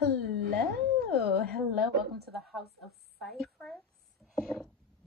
Hello, welcome to the House of Cypress.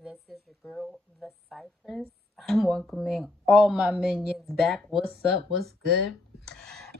This is your girl, the Cypress. I'm welcoming all my minions back. What's up? What's good?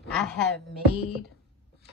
I have made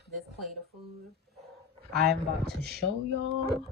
this plate of food. I'm about to show y'all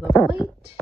the plate.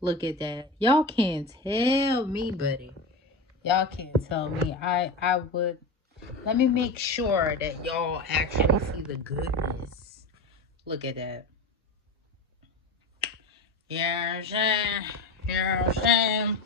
Look at that. Y'all can't tell me, buddy. Y'all can't tell me. I would let me make sure that y'all actually see the goodness. Look at that. You know what I'm saying? You know what I'm saying?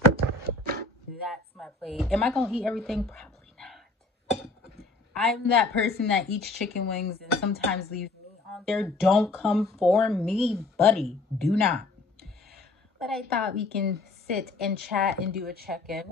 That's my plate. Am I gonna eat everything? Probably not. I'm that person that eats chicken wings and sometimes leaves meat on there. Don't come for me, buddy. Do not. But I thought we can sit and chat and do a check-in.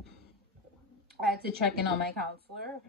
I had to check in on my counselor,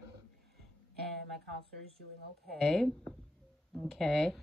and my counselor is doing okay. Okay.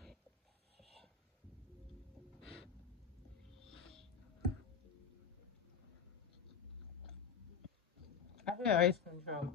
I had ice cream too.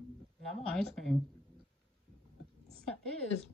I want ice cream. It is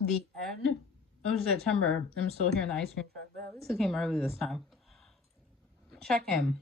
the end of September. I'm still here in the ice cream truck, but at least it came early this time. Check in.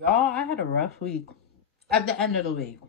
Y'all, I had a rough week at the end of the week.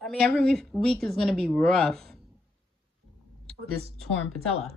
I mean, every week is going to be rough with this torn patella.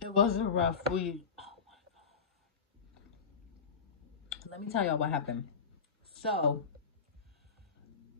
It was a rough week. Let me tell y'all what happened. So,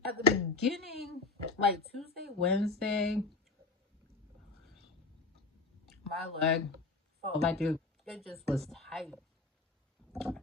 at the beginning, like Tuesday, Wednesday, my leg felt like it just was tight.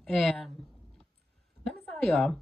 And let me tell y'all,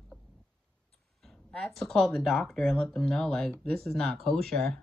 I had to call the doctor and let them know, like, this is not kosher.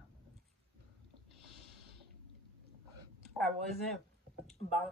I wasn't,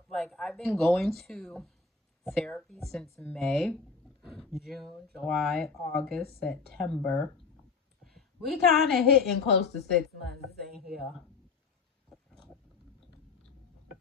like, I've been going to therapy since May, June, July, August, September. We kind of hitting close to 6 months in here.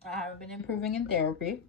I haven't been improving in therapy.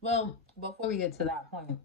Well, before we get to that point,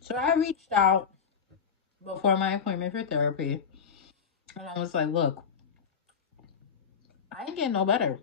so I reached out before my appointment for therapy, and I was like, look, I ain't getting no better.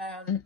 And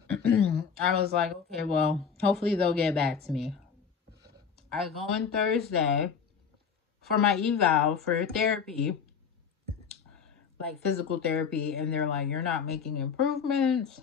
I was like, okay, well, hopefully they'll get back to me. I go in Thursday for my eval for therapy, like physical therapy, and they're like, you're not making improvements.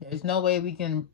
There's no way we can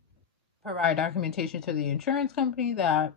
provide documentation to the insurance company that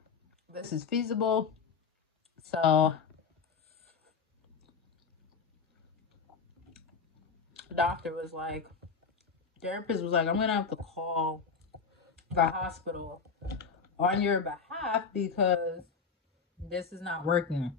this is feasible. So the doctor was like, therapist was like, I'm gonna have to call the hospital on your behalf because this is not working.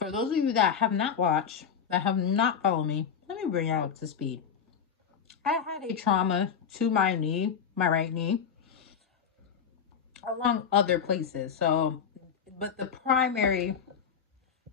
For those of you that have not watched, that have not followed me, let me bring you up to speed. I had a trauma to my knee, my right knee, along other places. So, but the primary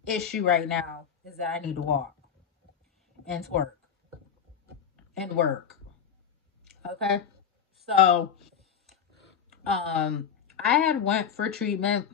issue right now is that I need to walk and work and work. Okay. So, I had went for treatment,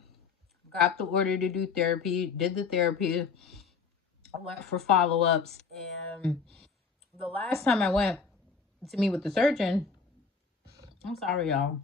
got the order to do therapy, did the therapy, I went for follow-ups, and the last time I went to meet with the surgeon, I'm sorry, y'all,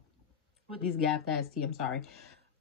with these gapped ass tea, I'm sorry.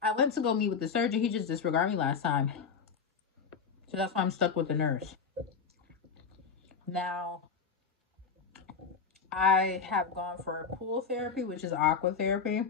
I went to go meet with the surgeon. He just disregarded me last time. So that's why I'm stuck with the nurse. Now, I have gone for a pool therapy, which is aqua therapy.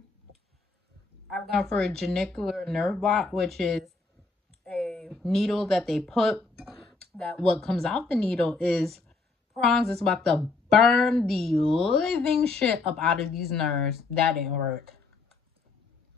I've gone for a genicular nerve block, which is a needle that they put, that what comes out the needle is prongs. It's about to burn the living shit up out of these nerves. That didn't work.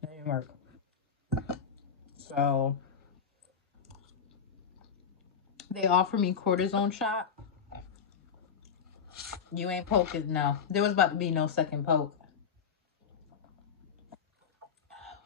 That didn't work. So they offer me cortisone shot. You ain't poking. No, there was about to be no second poke.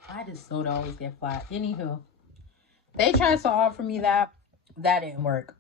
Why does soda always get flat? Anywho, they tried to offer me that. That didn't work.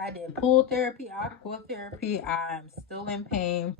I did pool therapy, aqua therapy. I'm still in pain.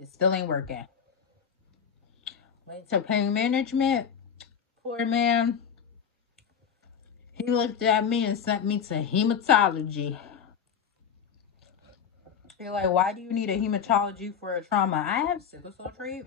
It still ain't working. Went to pain management. Poor man. He looked at me and sent me to hematology. You're like, why do you need a hematology for a trauma? I have sickle cell trait.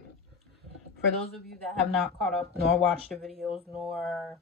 For those of you that have not caught up nor watched the videos nor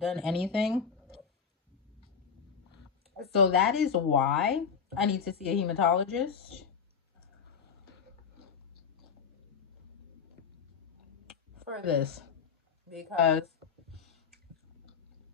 done anything. So that is why I need to see a hematologist. For this. Because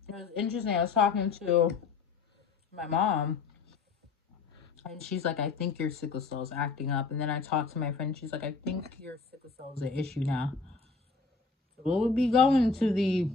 it was interesting. I was talking to my mom. And she's like, I think your sickle cell is acting up. And then I talked to my friend. She's like, I think your sickle cell is an issue now. So we'll be going to the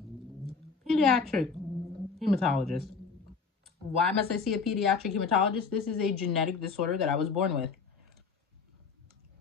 pediatric hematologist. Why must I see a pediatric hematologist? This is a genetic disorder that I was born with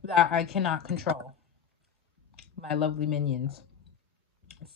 that I cannot control. My lovely minions.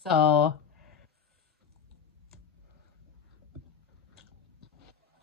So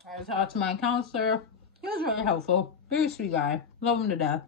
I talked to my counselor. He was really helpful. Very sweet guy. Love him to death.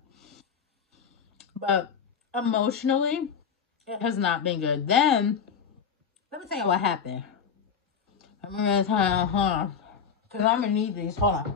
But emotionally, it has not been good. Then, let me tell you what happened. I'm going to tell you, hold on. Because I'm going to need these. Hold on.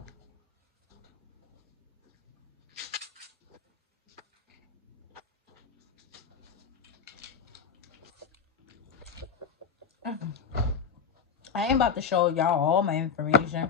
I ain't about to show y'all all my information.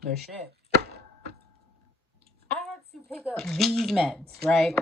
But shit. I had to pick up these meds, right?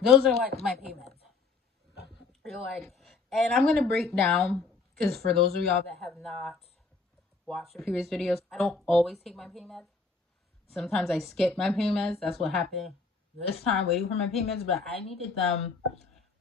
Those are like my pain meds. You're like, and I'm going to break down, because for those of y'all that have not watched the previous videos, I don't always take my pain meds. Sometimes I skip my pain meds. That's what happened this time, waiting for my pain meds, but I needed them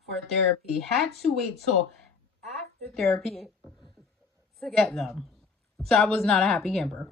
for therapy. Had to wait till after therapy to get them. So I was not a happy camper.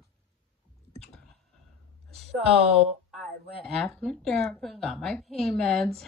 So I went after therapy, got my pain meds.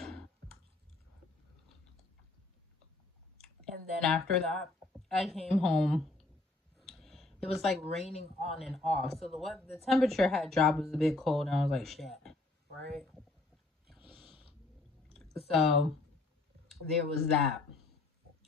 And then after that, I came home. It was like raining on and off. So the temperature had dropped. It was a bit cold. And I was like, shit. Right? So there was that.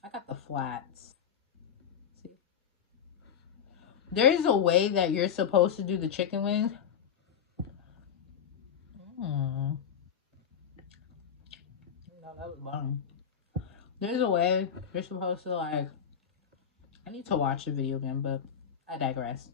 I got the flats. See? There's a way that you're supposed to do the chicken wings. No, that was long. There's a way you're supposed to, like, I need to watch the video again, but I digress.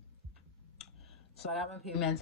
So I got my payments.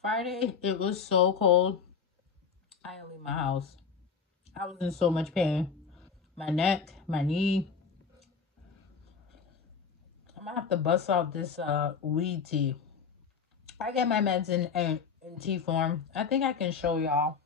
Friday, it was so cold. I didn't leave my house. I was in so much pain. My neck, my knee. I'm gonna have to bust out this weed tea. I get my meds in tea form. I think I can show y'all.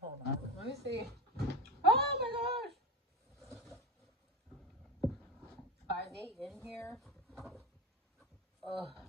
Hold on. Let me see. Oh my gosh. Are they in here?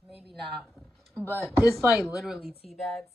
Maybe not. But it's like literally tea bags.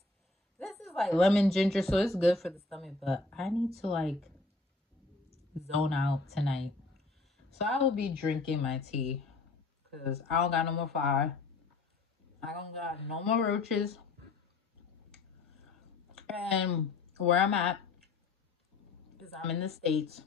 This is like lemon ginger, so it's good for the stomach. But I need to like zone out tonight. So I will be drinking my tea. Because I don't got no more fire. I don't got no more roaches. And where I'm at, because I'm in the States,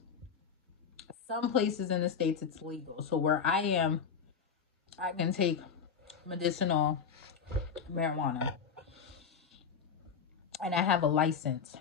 some places in the States it's legal. So where I am, I can take medicinal marijuana. And I have a license.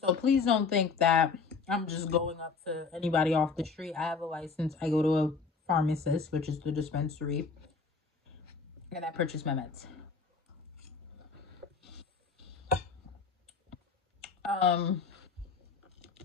So please don't think that I'm just going up to anybody off the street. I have a license. I go to a pharmacist, which is the dispensary. And I purchase my meds.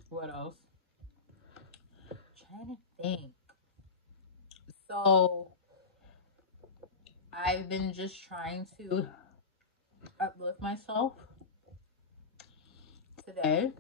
What else? I'm trying to think. So I've been just trying to uplift myself. Today,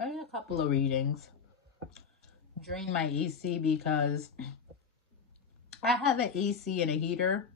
I did a couple of readings. Drained my AC because I have an AC and a heater.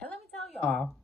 And let me tell y'all,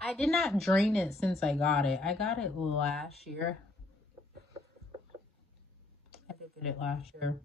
I did not drain it since I got it. I got it last year. I did get it last year.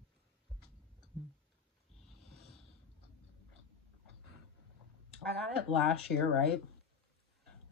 I got it last year, right?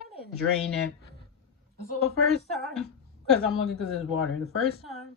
I didn't drain it. So the first time, because I'm looking because there's water. The first time,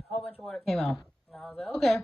a whole bunch of water came out. And I was like, okay.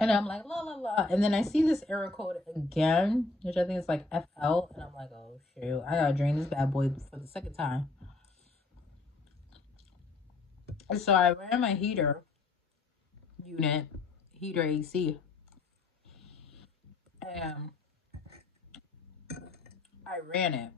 And I'm like, la la la. And then I see this error code again, which I think is like FL. And I'm like, oh shoot, I gotta drain this bad boy for the second time. So I ran my heater unit, heater AC. And I ran it.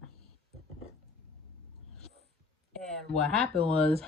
And what happened was,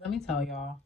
let me tell y'all,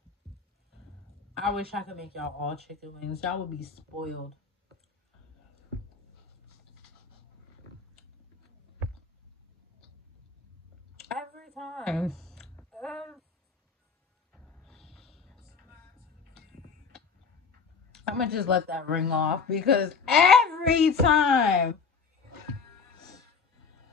I wish I could make y'all all chicken wings. Y'all would be spoiled. Every time. I'm gonna just let that ring off because every time.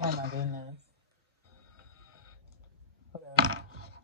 Oh my goodness. Okay.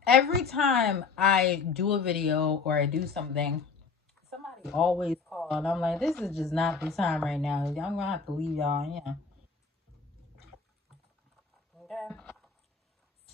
Every time I do a video or I do something, somebody always calls. And I'm like, this is just not the time right now. I'm gonna have to leave y'all. Yeah. Okay.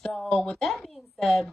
So with that being said,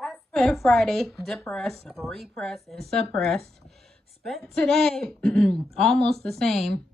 I spent Friday depressed, repressed, and suppressed. Spent today almost the same.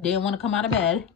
Didn't want to come out of bed.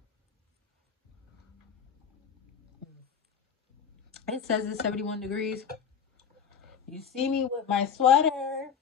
It says it's 71 degrees. You see me with my sweater.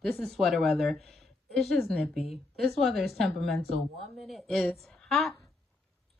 This is sweater weather. It's just nippy. This weather is temperamental. 1 minute is hot.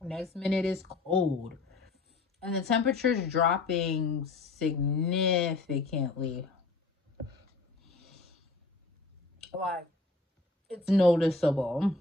Next minute is cold. And the temperature's dropping significantly. Like, it's noticeable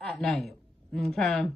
at night. Okay.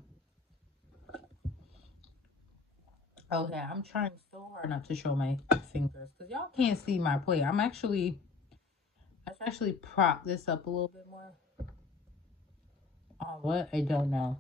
Okay, I'm trying so hard not to show my fingers because y'all can't see my plate. I should actually prop this up a little bit more. Oh, what? I don't know.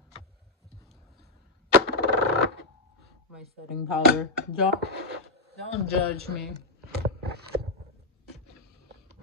My setting powder. Don't judge me.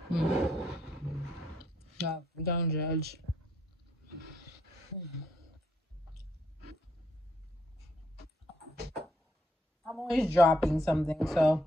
No, don't judge. I'm always dropping something, so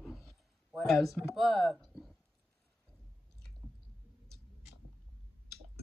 what else? But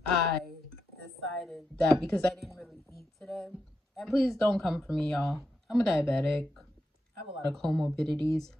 I decided that because I didn't really eat today, and please don't come for me, y'all. I'm a diabetic. I have a lot of comorbidities.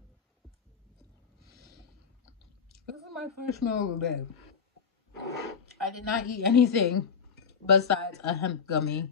This is my first meal of the day. I did not eat anything besides a hemp gummy.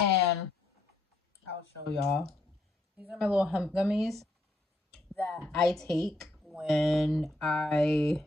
And I'll show y'all. These are my little hemp gummies that I take when I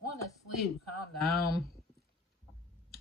want to sleep, calm down.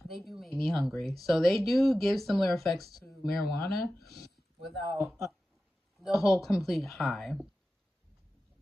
They do make me hungry. So they do give similar effects to marijuana without the whole complete high.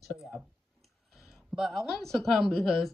So yeah. But I wanted to come because,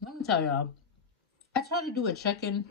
let me tell y'all, I tried to do a check-in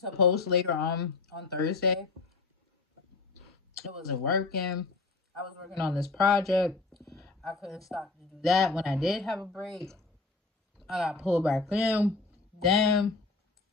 to post later on Thursday. It wasn't working. I was working on this project. I couldn't stop to do that. When I did have a break, I got pulled back in. Then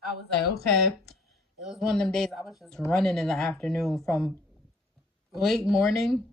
I was like, okay. It was one of them days I was just running in the afternoon from late morning,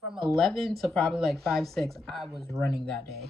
from 11 to probably like 5, 6. I was running that day.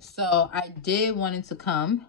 So I did wanted to come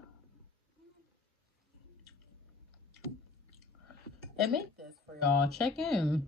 and make this for y'all. Check in.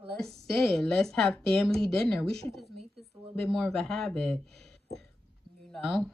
Let's sit. Let's have family dinner. We should just make this a little bit more of a habit. You know?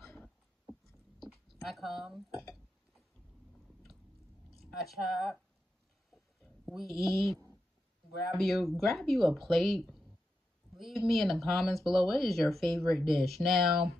I come. I chat. We eat. Grab you a plate. Leave me in the comments below. What is your favorite dish? Now,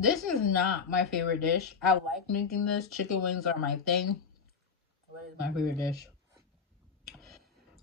this is not my favorite dish. I like making this. Chicken wings are my thing. What is my favorite dish?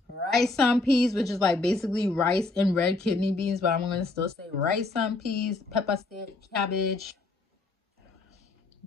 Rice on peas, which is like basically rice and red kidney beans, but I'm going to still say rice on peas, pepper stick, cabbage.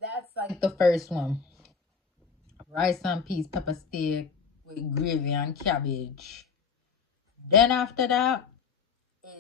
That's like the first one. Rice on peas, pepper stick with gravy and cabbage. Then after that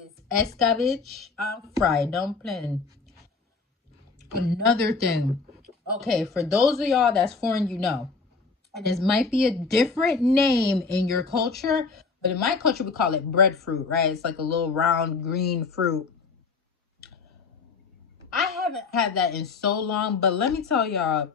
is escabeche and fried dumpling. Another thing. Okay, for those of y'all that's foreign, and this might be a different name in your culture, but in my culture we call it breadfruit, right? It's like a little round green fruit. I haven't had that in so long, but let me tell y'all,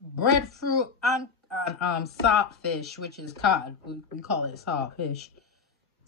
breadfruit on saltfish, which is cod. We call it saltfish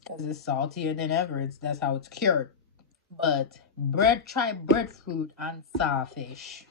because it's saltier than ever. That's how it's cured. But try breadfruit on saltfish.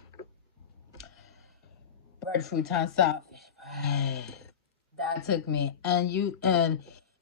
Breadfruit on saltfish. That took me. And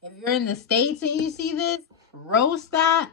if you're in the States and you see this, roast that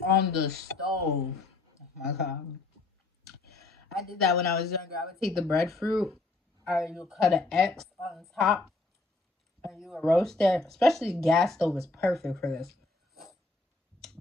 on the stove. Oh my God. I did that when I was younger. I would take the breadfruit, you cut an X on the top, and you would roast it. Especially gas stove is perfect for this.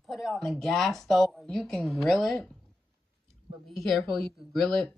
Put it on the gas stove, or you can grill it. But be careful, you can grill it.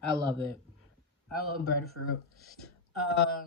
I love it. I love breadfruit. I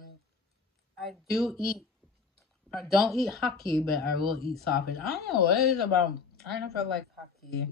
don't eat hockey, but I will eat sausage. I don't know what it is about. I never like hockey.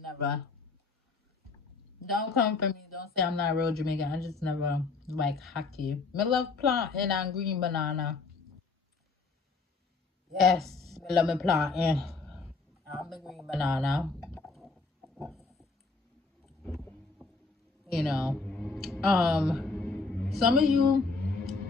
Never. Don't come for me. Don't say I'm not real Jamaican. I just never like hockey. I love plantain and green banana. Yes, I love me plantain. I'm the green banana. You know. Some of you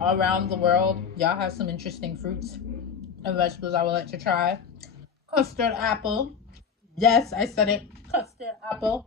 around the world, y'all have some interesting fruits and vegetables I would like to try. Custard apple. Yes, I said it. Custard apple.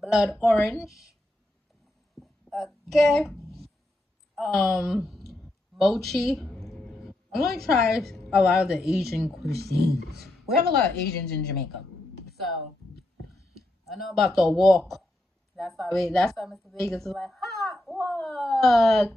Blood orange. Okay. Mochi. I'm gonna try a lot of the Asian cuisines. We have a lot of Asians in Jamaica, so I know about the wok. That's why Mr. Vegas is like hot wok.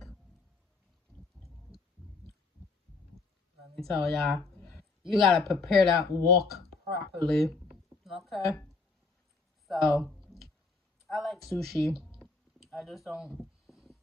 Let me tell y'all, you gotta prepare that wok properly. Okay. So I like sushi. I just don't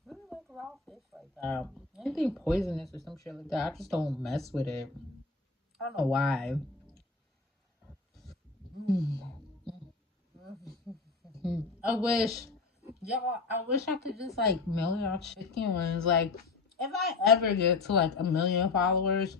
really like raw fish like that. Anything poisonous or some shit like that, I just don't mess with it. I don't know why. I wish, I wish I could just like mail y'all chicken wings. Like, if I ever get to like 1 million followers,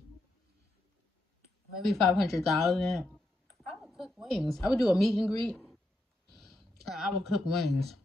maybe 500,000, I would cook wings. I would do a meet and greet. I would cook wings.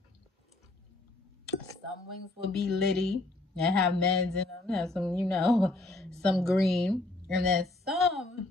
Some wings would be litty and have meds in them, have some, some green, and then some.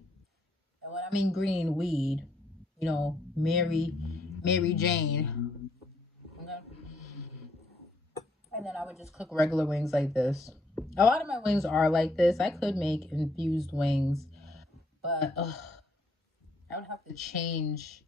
And when I mean green, weed. Mary Jane. Okay? And then I would just cook regular wings like this. A lot of my wings are like this. I could make infused wings, but I would have to change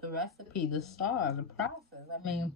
the recipe, the sauce, the process. I mean,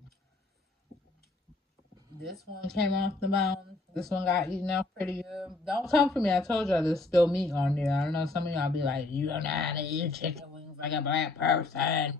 this one came off the bone. This one got eaten up pretty good. Don't come for me. I told y'all there's still meat on there. I don't know. Some of y'all be like, you don't know how to eat chicken wings like a black person.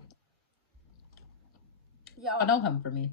Y'all don't come for me.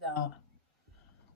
Don't.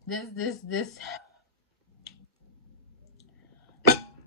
This.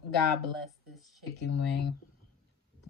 God bless this chicken wing.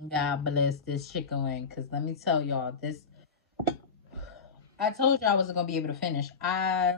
God bless this chicken wing. Because let me tell y'all, I told y'all I wasn't going to be able to finish. I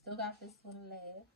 still got this one left.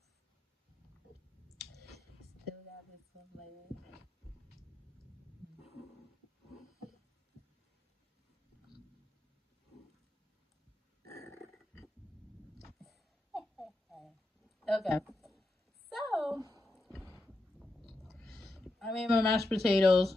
Okay. So, I made my mashed potatoes.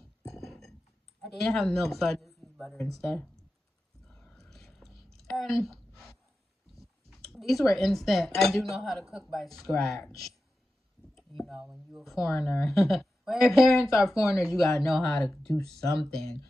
I didn't have milk, so I just used butter instead. And these were instant. I do know how to cook by scratch. When you're a foreigner. When your parents are foreigners, you gotta know how to do something.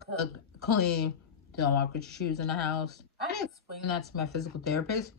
Cook, clean, don't walk with your shoes in the house. I didn't explain that to my physical therapist.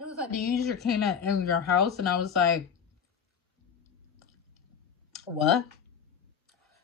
It was like, do you use your cane in your house? And I was like, what?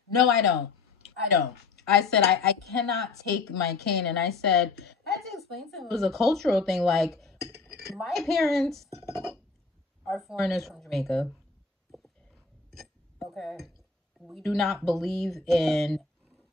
No, I don't. I said, I cannot take my cane. And I said, I had to explain to him it was a cultural thing. Like, my parents are foreigners from Jamaica. Okay. We do not believe in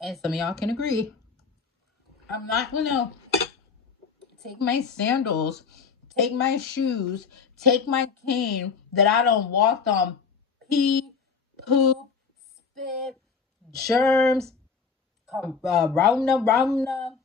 and some of y'all can agree, I'm not gonna take my sandals, take my shoes, take my cane that I don't walked on pee, poop, spit, germs, Rona,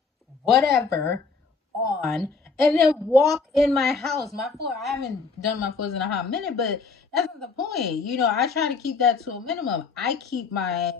whatever on, and then walk in my house. My floor, I haven't done my floors in a hot minute, but that's not the point. You know, I try to keep that to a minimum. I keep my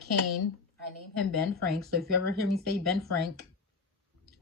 cane. I name him Ben Frank. So if you ever hear me say Ben Frank,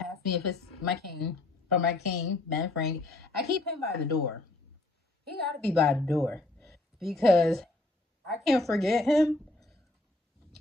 ask me if it's my cane or my cane, Ben Frank. I keep him by the door. He gotta be by the door because I can't forget him.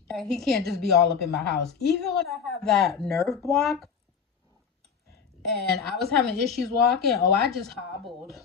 And he can't just be all up in my house. Even when I have that nerve block and I was having issues walking, I just hobbled.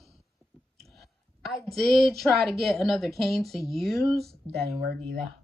I did try to get another cane to use. That didn't work either.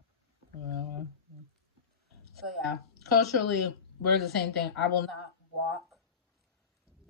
So yeah, culturally, we're the same thing. I will not walk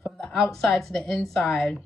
from the outside to the inside.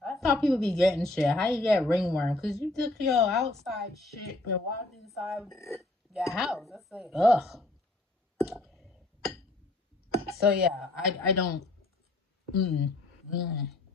That's how people be getting shit. How you get ringworm? Because you took your outside shit and walked inside your house. That's like, ugh. So yeah, I don't.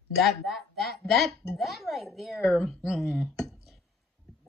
That right there.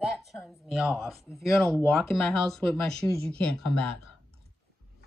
That turns me off. If you're gonna walk in my house with my shoes, you can't come back.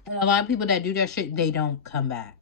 And a lot of people that do that shit, they don't come back.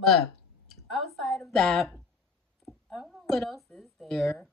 But outside of that, I don't know what else is there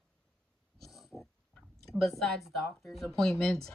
besides doctor's appointments,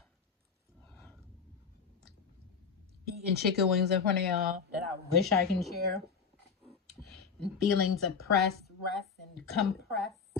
eating chicken wings in front of y'all that I wish I can share, and feeling depressed, rest, and compressed.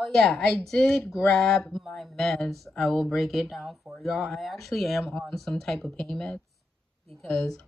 Oh yeah, I did grab my meds. I will break it down for y'all. I actually am on some type of pain meds because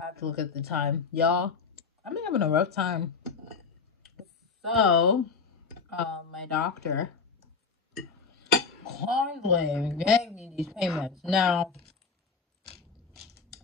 I have to look at the time. Y'all, I've been having a rough time. So, my doctor kindly gave me these pain meds. Now,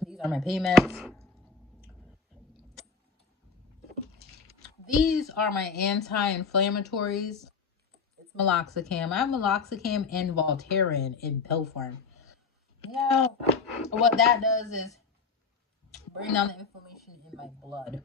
these are my pain meds. These are my anti-inflammatories. It's meloxicam. I have meloxicam and Voltaren in pill form. Now, what that does is bring down the inflammation in my blood.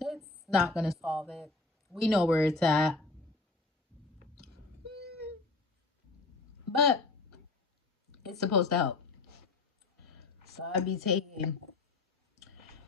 It's not going to solve it. We know where it's at. But it's supposed to help. So I'd be taking...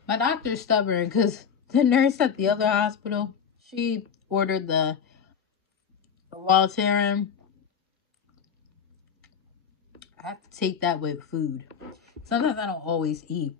My doctor's stubborn because the nurse at the other hospital, she ordered the Voltaren. I have to take that with food. Sometimes I don't always eat.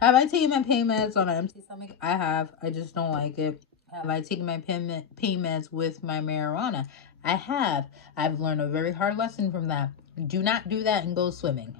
Have I taken my pain meds on an empty stomach? I have. I just don't like it. Have I taken my pain meds with my marijuana? I have. I've learned a very hard lesson from that. Do not do that and go swimming.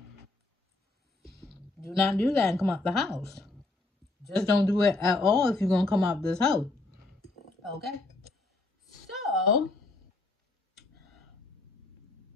Do not do that and come out the house. Just don't do it at all if you're going to come out this house. Okay? So,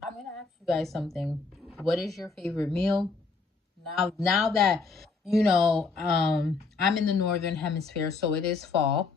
I'm going to ask you guys something. What is your favorite meal? Now that, you know, I'm in the northern hemisphere, so it is fall.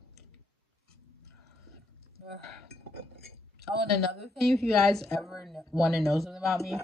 Oh, and another thing, if you guys ever want to know something about me,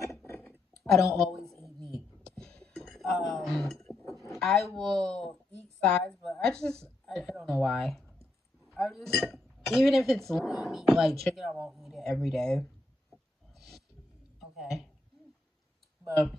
I don't always eat meat. I will eat sides, but I don't know why. Even if it's meat, like chicken, I won't eat it every day. Okay. But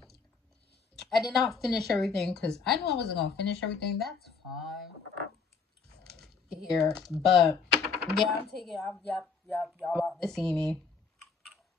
I did not finish everything because I knew I wasn't going to finish everything. That's fine. Here. But, yeah, I'm taking... Yep. Y'all about to see me.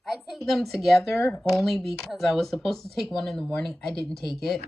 I take them together only because I was supposed to take one in the morning. I didn't take it.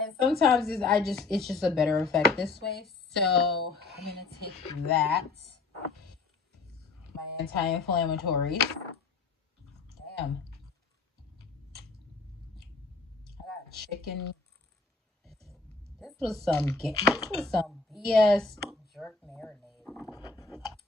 And sometimes it's just a better effect this way. So, I'm going to take that. My anti-inflammatories. Damn. I got chicken. This was some BS jerk marinade.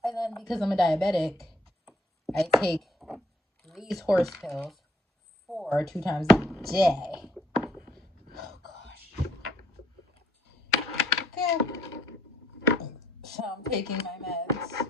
And then because I'm a diabetic, I take these horse pills for 2 times a day. Oh gosh. Okay. So I'm taking my meds.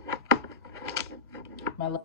My love.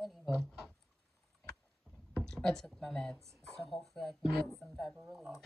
Anywho, I took my meds, so hopefully I can get some type of relief.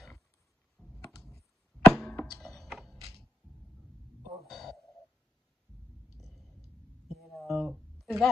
You know, cause I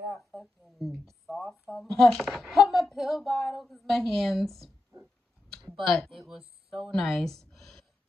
got fucking sauce on on my pill bottle because my hands. But it was so nice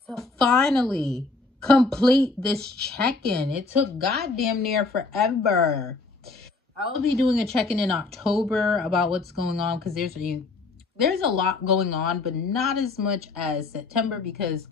to finally complete this check-in. It took goddamn near forever. I will be doing a check-in in October about what's going on because there's a lot going on, but not as much as September because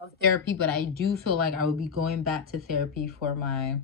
of therapy. But I do feel like I will be going back to therapy for my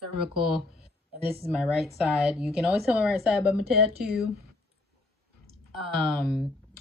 cervical, and this is my right side. You can always tell my right side by my tattoo.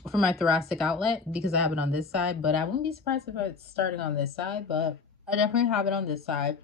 For my thoracic outlet because I have it on this side, but I wouldn't be surprised if it's starting on this side, but I definitely have it on this side.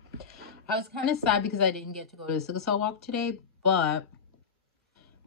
I was kind of sad because I didn't get to go to the sickle cell walk today, but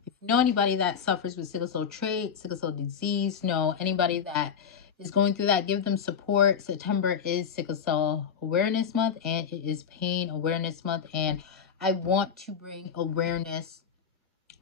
if you know anybody that suffers with sickle cell trait, sickle cell disease, know anybody that is going through that, give them support. September is Sickle Cell Awareness Month and it is Pain Awareness Month, and I want to bring awareness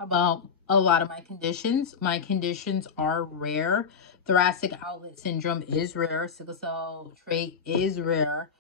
about a lot of my conditions. My conditions are rare. Thoracic outlet syndrome is rare. Sickle cell trait is rare.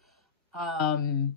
And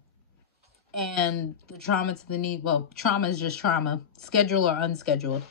the trauma to the knee, well, trauma is just trauma, scheduled or unscheduled.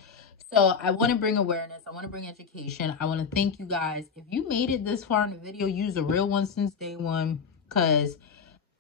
So I want to bring awareness. I want to bring education. I want to thank you guys. If you made it this far in the video, use a real one since day one, because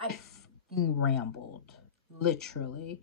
I fucking rambled, literally.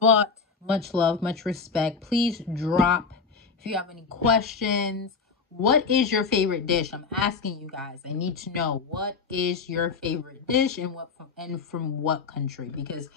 But much love, much respect. Please drop if you have any questions. What is your favorite dish? I'm asking you guys. I need to know, what is your favorite dish and from what country? Because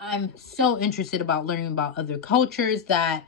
I'm so interested about learning about other cultures that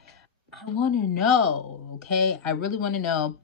I want to know, okay? I really want to know.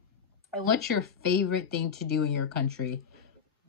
And what's your favorite thing to do in your country?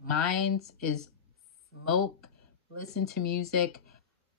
Mine's is smoke, listen to music.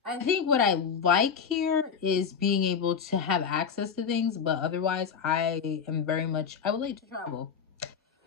I think what I like here is being able to have access to things, but otherwise I would like to travel.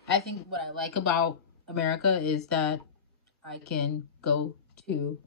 I think what I like about America is that I can go to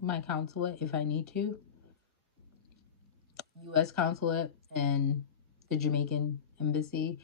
my consulate if I need to, U.S. consulate and the Jamaican embassy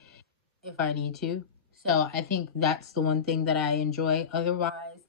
if I need to. So I think that's the one thing that I enjoy. Otherwise,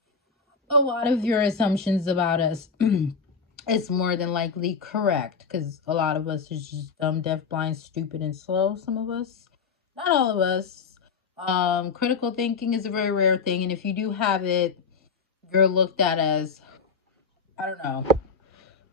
a lot of your assumptions about us it's more than likely correct because a lot of us is just dumb, deaf, blind, stupid, and slow. Some of us, not all of us. Critical thinking is a very rare thing, and if you do have it, you're looked at as, I don't know.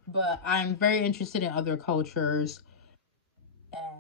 But I'm very interested in other cultures,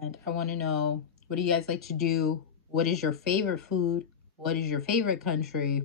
and I want to know, what do you guys like to do? What is your favorite food? What is your favorite country?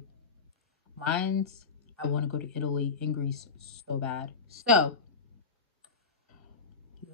Mine's, I want to go to Italy and Greece so bad. So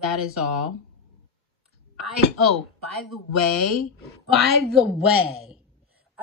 that is all. By the way, I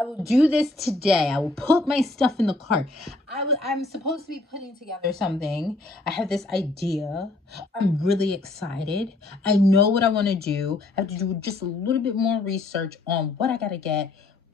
will do this today. I will put my stuff in the cart. I'm supposed to be putting together something. I have this idea. I'm really excited. I know what I want to do. I have to do just a little bit more research on what I gotta get,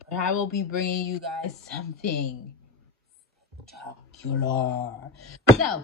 but I will be bringing you guys something spectacular. So,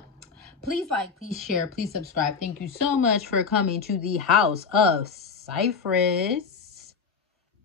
please like, please share, please subscribe. Thank you so much for coming to the House of Cyphress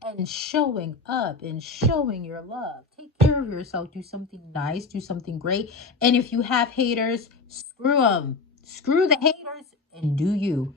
and showing up and showing your love. Take care of yourself. Do something nice. Do something great. And if you have haters, screw them. Screw the haters and do you.